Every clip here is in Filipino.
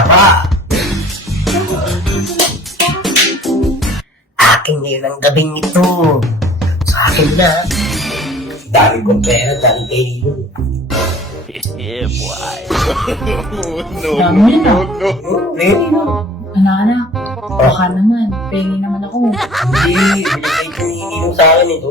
Saka, akin ngayon ang gabing ito. Sa akin na. Dami kong pera, dami kayo. Yeah, boy. Dami na. Ano? Anak, baka naman. Pengi naman ako. Hindi, binigay ko yung sa akin ito.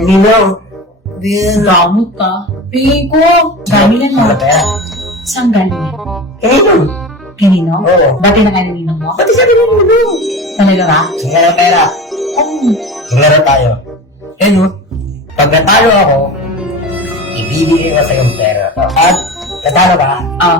Hindi na. Hindi na. Gamot ka. Pengi ko. Dami na Ano na. kaya? Saan galing yan? Kanino? Kanino? Oo. Dati na kayo ninong mo? Pati sabi mo mo. Talaga ba? Sige na pera. Oo. Maglaro tayo. Ano? Pag natalo ako, ibibigay ko sa yung pera. At, natalo ba? Ah.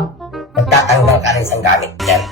Magtatanggal ka ng isang gamit dyan.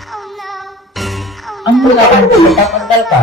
Ang mula ka. Magtatanggal ka.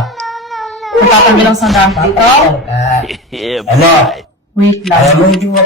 Matatanggal lang sa gamit dito? Magtatanggal ka. Yeah, Ano? boy. Wait Alam mo, lang. hindi mo...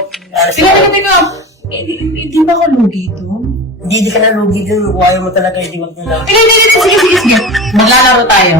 Teka. Hindi ba ako lugi doon? Hindi ka na lugi dun. Ayaw mo talaga, hindi wag na lang. Sige. Maglalaro tayo.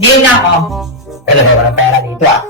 Game na ako. Pero wala ng pera dito ah.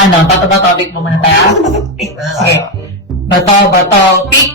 Ano? Topic mo muna tayo? Sige. Bato, pick.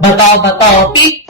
Bato, pick.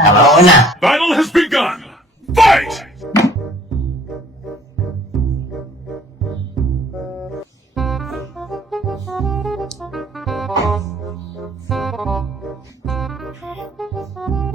Tama ko na. Battle has begun! Fight!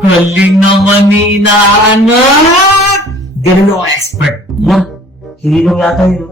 Galing naman ni inaanak! Ganun ako expert. Na, hinilong yata yun.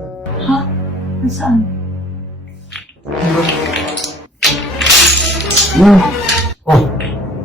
Ha? Nasaan? Oh,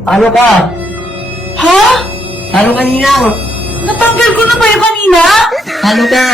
ano ka? Ha? Ano kanina? Natanggal ko na ba yung kanina? Ano ka?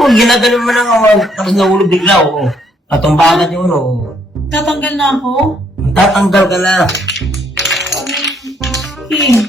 Oh, ginaganon mo na ako. Tapos nahulog bigla, oh. Natumbakan yun, oh. Tatanggal na ako? Tatanggal ka na. King.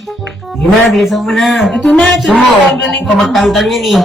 Yun na, bilisan mo na. Ito na. Gusto mo, Tatanggalin ko kung na. magtanggal yan eh.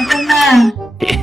Ito na.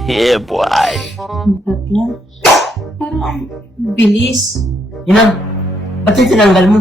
Yeah, boy. Ang tatlo. Parang ang bilis. Yun na. Ba't yung tinanggal mo?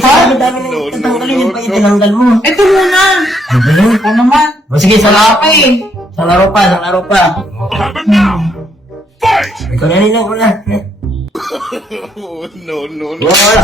Ha? Ang dami na tatanggalin yun pa yung tinanggal mo. Ito muna. Ano ba yun? Ito naman. O sige, sa laro pa Okay. Sa laro pa, sa laro pa. What happened now? Fight! Ikaw na rin lang ko na. No. Wala.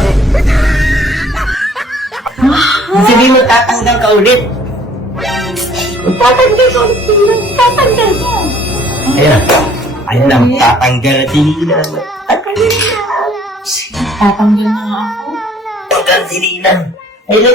Sabihin mo, tatanggal ka ulit. Tatanggal ka ulit. Tatanggal ka. Ayun na. Ayun na, tatanggal na tinilan. Tatanggal na. Tatanggal na nga ako. Tatanggal tinilan. Ayun na.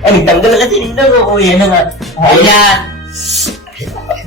Ay, tanggal na tinilan. Oo, yan na nga. Ayan.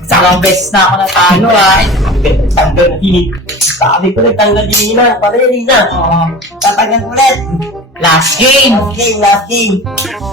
Dalawang beses na ako natalo ah. Tanggal na tinilan. Sabi ko na tanggal tinilan. Para yan na. Oo. Tatanggal ulit. Last game. Last game.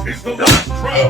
This is the last Eh.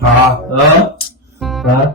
Ha?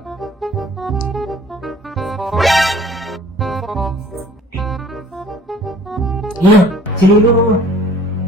Yan, sinilo mo.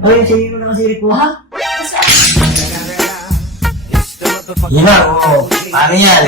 Ay, sinilo na kasi ko. Ha? Yan na, oo. Paano yan?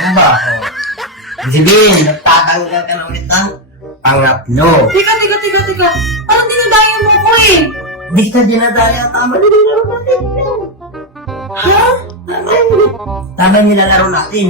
Ano ba? Sabihin, nagtatanggal ka na ulit ng pangatlo. Teka. Parang dinadaya mo ko eh. Hindi ka dinadaya. Tama na nilalaro natin. Ha? Tama yung nilalaro natin.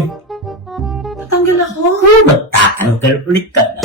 Tatanggal ako? Magtatanggal ulit ka na.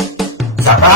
Saka.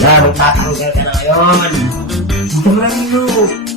Yan, magtatanggal ka na ngayon. Hindi ka marami nyo.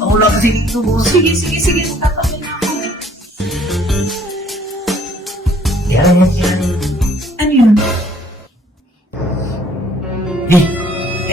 Ako lang kasi dito, boss. Sige. Tatanggal na ako. Yan. Ano yun?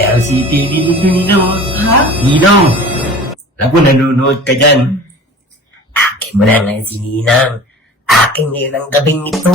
LCTV dito, Ninong. Ha? Ninong! Alam ko, nanonood ka dyan. Akin mo na ngayon si Ninang. Akin ngayon ang gabing ito.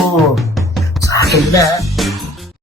Sa akin na.